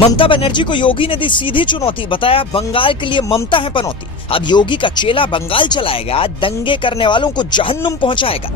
ममता बनर्जी को योगी ने दी सीधी चुनौती, बताया बंगाल के लिए ममता है पनौती। अब योगी का चेला बंगाल चलाएगा, दंगे करने वालों को जहन्नुम पहुंचाएगा।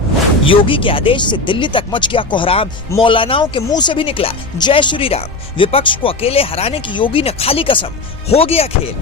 योगी के आदेश से दिल्ली तक मच गया कोहराम, मौलानाओं के मुंह से भी निकला जय श्री राम। विपक्ष को अकेले हराने की योगी ने खाली कसम, हो गया खेल।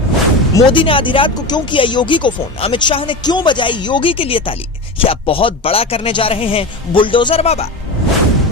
मोदी ने आधी रात को क्यों किया योगी को फोन, अमित शाह ने क्यों बजाई योगी के लिए ताली, क्या बहुत बड़ा करने जा रहे हैं बुलडोजर बाबा।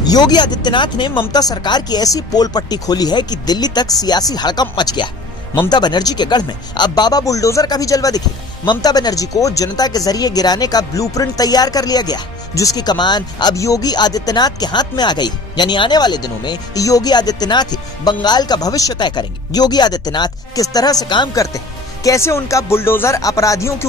योगी आदित्यनाथ ने ममता सरकार की ऐसी पोल पट्टी खोली है कि दिल्ली तक सियासी हड़कंप मच गया। ममता बनर्जी के गढ़ में अब बाबा बुलडोजर का भी जलवा दिखेगा। ममता बनर्जी को जनता के जरिए गिराने का ब्लूप्रिंट तैयार कर लिया गया, जिसकी कमान अब योगी आदित्यनाथ के हाथ में आ गई। यानी आने वाले दिनों में योगी आदित्यनाथ ही बंगाल का भविष्य तय करेंगे। योगी आदित्यनाथ किस तरह से काम करते हैं, कैसे उनका बुलडोजर अपराधियों के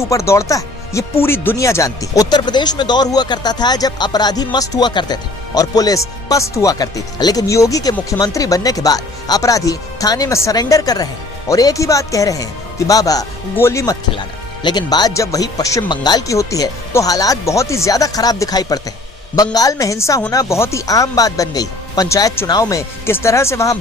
ऊपर दौड़ता है, ये पूरी दुनिया जानती है। उत्तर प्रदेश में दौर हुआ करता था जब अपराधी मस्त हुआ करते थे और पुलिस पस्त हुआ करती थी, लेकिन योगी के मुख्यमंत्री बनने के बाद अपराधी थाने में सरेंडर कर रहे हैं और एक ही बात कह रहे हैं कि बाबा गोली मत खिलाना। लेकिन बात जब वही पश्चिम बंगाल की होती है तो हालात बहुत ही ज्यादा खराब दिखाई पड़ते हैं। बंगाल में हिंसा होना बहुत ही आम बात बन गई है। पंचायत चुनाव में किस तरह से वहां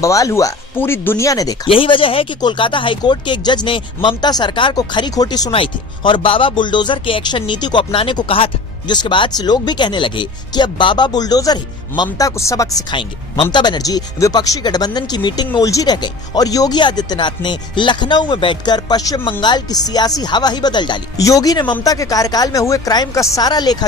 बवाल हुआ पूरी दुनिया ने देखा। यही वजह है कि कोलकाता हाईकोर्ट के एक जज ने ममता सरकार को खरी खोटी सुनाई थी और बाबा बुलडोजर के एक्शन नीति को अपनाने को कहा था, जिसके बाद से लोग भी कहने लगे कि अब बाबा बुलडोजर ही ममता को सबक सिखाएंगे। ममता बनर्जी विपक्षी गठबंधन की मीटिंग में उलझी रह गई और योगी आदित्यनाथ ने लखनऊ में बैठकर पश्चिम बंगाल की सियासी हवा ही बदल डाली। योगी ने ममता के कार्यकाल में हुए क्राइम का सारा लेखा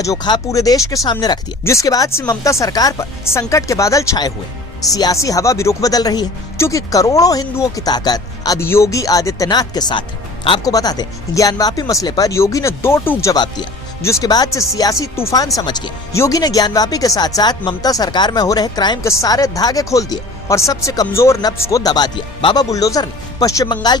जोखा पूरे देश के सामने रख दिया, जिसके बाद से ममता सरकार पर संकट के बादल छाए हुए। सियासी हवा भी रुख बदल रही है, क्योंकि करोड़ों हिंदुओं की ताकत अब योगी आदित्यनाथ के साथ है। आपको बता दें, ज्ञानवापी मसले पर योगी ने दो टूक जवाब दिया, जिसके बाद से सियासी तूफान समझ गए। योगी ने ज्ञानवापी के साथ साथ ममता सरकार में हो रहे क्राइम के सारे धागे खोल दिए और सबसे कमजोर नब्ज को दबा दिया। बाबा बुलडोजर ने पश्चिम बंगाल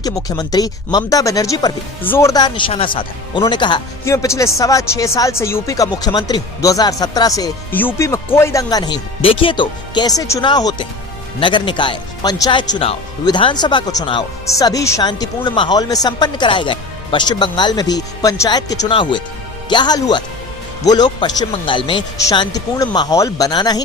की मुख्यमंत्री ममता बनर्जी पर भी जोरदार निशाना साधा। उन्होंने कहा कि मैं पिछले 6.25 साल से यूपी का मुख्यमंत्री हूँ। 2017 से यूपी में कोई दंगा नहीं हुआ। देखिए तो कैसे चुनाव होते हैं। नगर निकाय, पंचायत चुनाव, विधानसभा को चुनाव सभी शांतिपूर्ण माहौल में संपन्न कराए गए। पश्चिम बंगाल में भी पंचायत के चुनाव हुए थे। क्या हाल हुआ था? वो लोग पश्चिम बंगाल में शांतिपूर्ण माहौल बनाना ही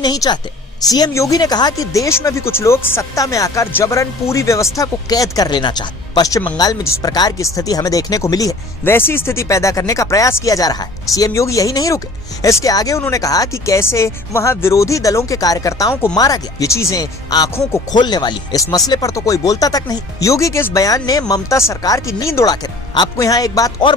नहीं चाहते। सीएम योगी ने कहा कि देश में भी कुछ लोग सत्ता में आकर जबरन पूरी व्यवस्था को कैद कर लेना चाहते। पश्चिम बंगाल में जिस प्रकार की स्थिति हमें देखने को मिली है, वैसी स्थिति पैदा करने का प्रयास किया जा रहा है। सीएम योगी यही नहीं रुके, इसके आगे उन्होंने कहा कि कैसे वहां विरोधी दलों के कार्यकर्ताओं को मारा गया। ये चीजें आंखों को खोलने वाली है। इस मसले पर तो कोई बोलता तक नहीं। योगी के इस बयान ने ममता सरकार की नींद उड़ा कर। आपको यहाँ एक बात और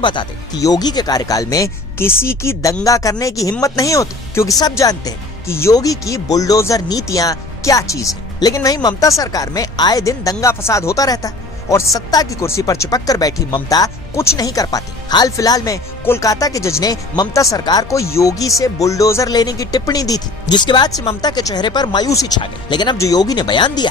बता दें कि योगी के कार्यकाल में किसी की दंगा करने की हिम्मत नहीं होती, क्योंकि सब जानते हैं कि योगी की बुलडोजर नीतियां क्या चीज है। लेकिन वहीं ममता सरकार में आए दिन दंगा फसाद होता रहता है और सत्ता की कुर्सी पर चिपक कर बैठी ममता कुछ नहीं कर पाती। हाल फिलहाल में कोलकाता के जज ने ममता सरकार को योगी से बुलडोजर लेने की टिप्पणी दी थी, जिसके बाद से ममता के चेहरे पर मायूसी छा गई। लेकिन अब जो योगी ने बयान दिया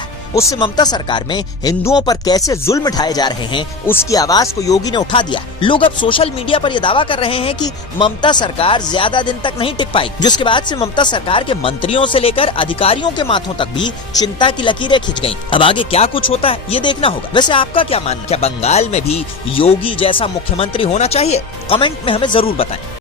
है, उससे ममता सरकार में हिंदुओं पर कैसे जुल्म ढाए जा रहे हैं, उसकी आवाज को योगी ने उठा दिया। लोग अब सोशल मीडिया पर यह दावा कर रहे हैं कि ममता सरकार ज्यादा दिन तक नहीं टिक पाएगी, जिसके बाद से ममता सरकार के मंत्रियों से लेकर अधिकारियों के माथों तक भी चिंता की लकीरें खिंच गईं। अब आगे क्या कुछ होता है ये देखना होगा। वैसे आपका क्या मानना है? क्या बंगाल में भी योगी जैसा मुख्यमंत्री होना चाहिए? कमेंट में हमें जरूर बताएं।